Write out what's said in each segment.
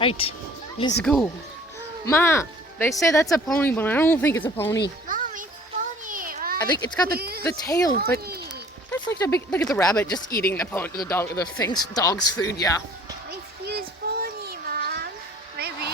Right, let's go. Ma, they say that's a pony, but I don't think it's a pony. Mom, it's funny. I think it's got the tail, but that's like the big. Look at the rabbit just eating the dog's food. Yeah. It's huge pony, Mom. Maybe.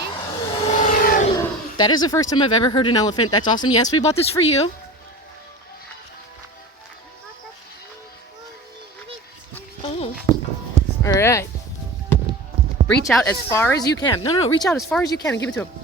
That is the first time I've ever heard an elephant. That's awesome. Yes, we bought this for you. Oh. All right. Reach out as far as you can. No. Reach out as far as you can and give it to him.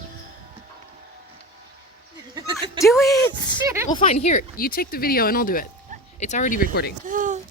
Do it! Well, fine. Here, you take the video and I'll do it. It's already recording. Go,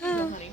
honey.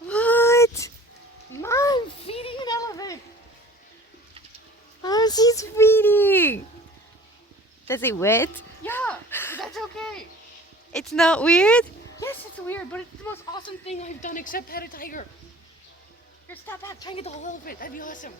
What? Mom, feeding an elephant. Oh, she's feeding. Does it wet? Yeah, but that's okay. It's not weird? Yes, it's weird, but it's the most awesome thing I've done except pet a tiger. Here, stop back. Try and get the whole elephant. That'd be awesome.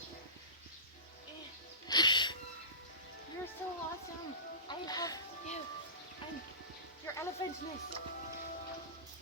You're so awesome. I love you. I'm your elephant's nice.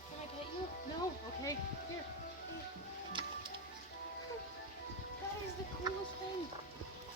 Can I pet you? No? Okay. Here. That is the coolest thing.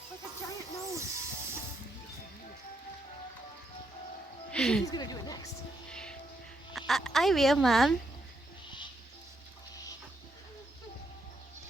Like a giant nose. He's gonna do it next. I will, Mom.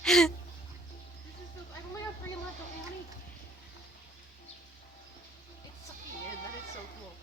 I only have 3 left, okay, honey? It's sucking in. That is so cool.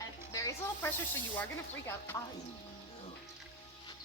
And there is a little pressure, so you are gonna freak out.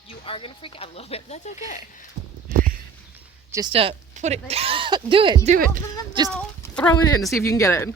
You are gonna freak out a little bit, but that's okay. Just put it. Do it. Just throw it in to see if you can get it.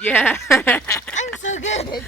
Yeah. I'm so good.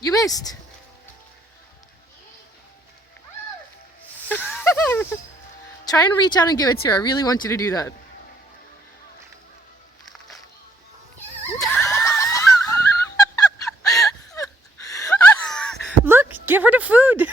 You missed. Try and reach out and give it to her. I really want you to do that. Look, give her the food.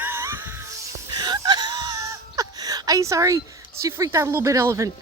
I'm sorry. She freaked out a little bit, elephant.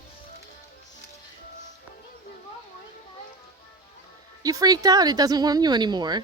You freaked out. It doesn't want you anymore.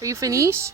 Are you finished?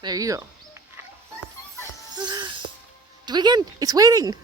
There you go. Do it again. It's waiting.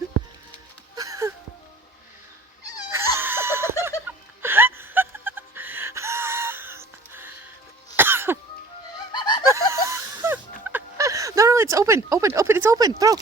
No, it's open. Open. It's open. Throw.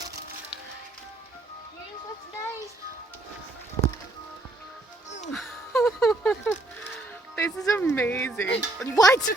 This is amazing. What?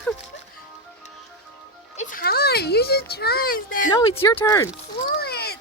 It's hard. You should try instead. No, it's your turn. What?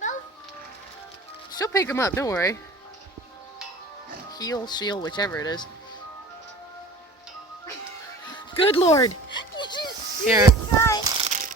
No. She'll pick him up. Don't worry. Heel, shield, whichever it is. Good Lord. Here.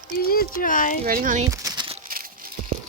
You should try. You ready, honey?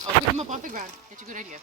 I'll pick him up off the ground. That's a good idea.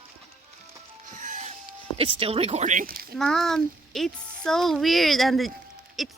It's still recording. Mom, it's so weird and it's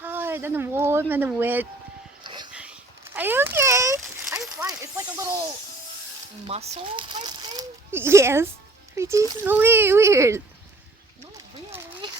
hard and warm and wet. Are you okay? I'm fine. It's like a little muscle type thing. Yes, which is really weird. Not really.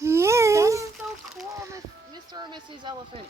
Yes. That is so cool, Mr. or Mrs. Elephant.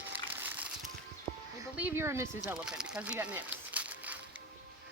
I believe you're a Mrs. Elephant because you got nips.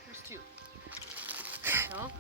There's 2. No?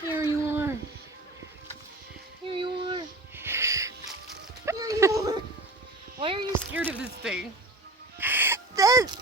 Here you are. Here you are. Here you are. Why are you scared of this thing? That's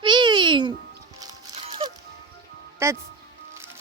feeling. That's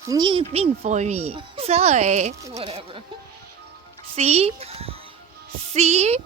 new thing for me. Sorry. Whatever. See? See?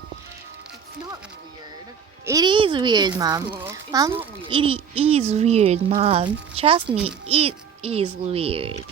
It's not weird. It is weird, Mom. Cool. It's Mom, not weird. it is weird, Mom. Trust me, it is weird.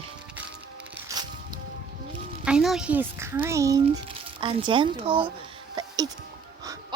I know he's kind and gentle, but it's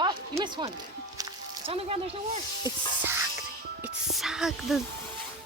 Oh, you missed one. It's on the ground. There's no more. it sucked. It sucked. The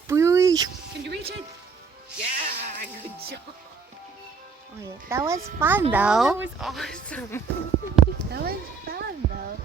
really. Can you reach it? Yeah, good job. Oh, yeah. That was fun, Oh, that though. was awesome. That was fun, though.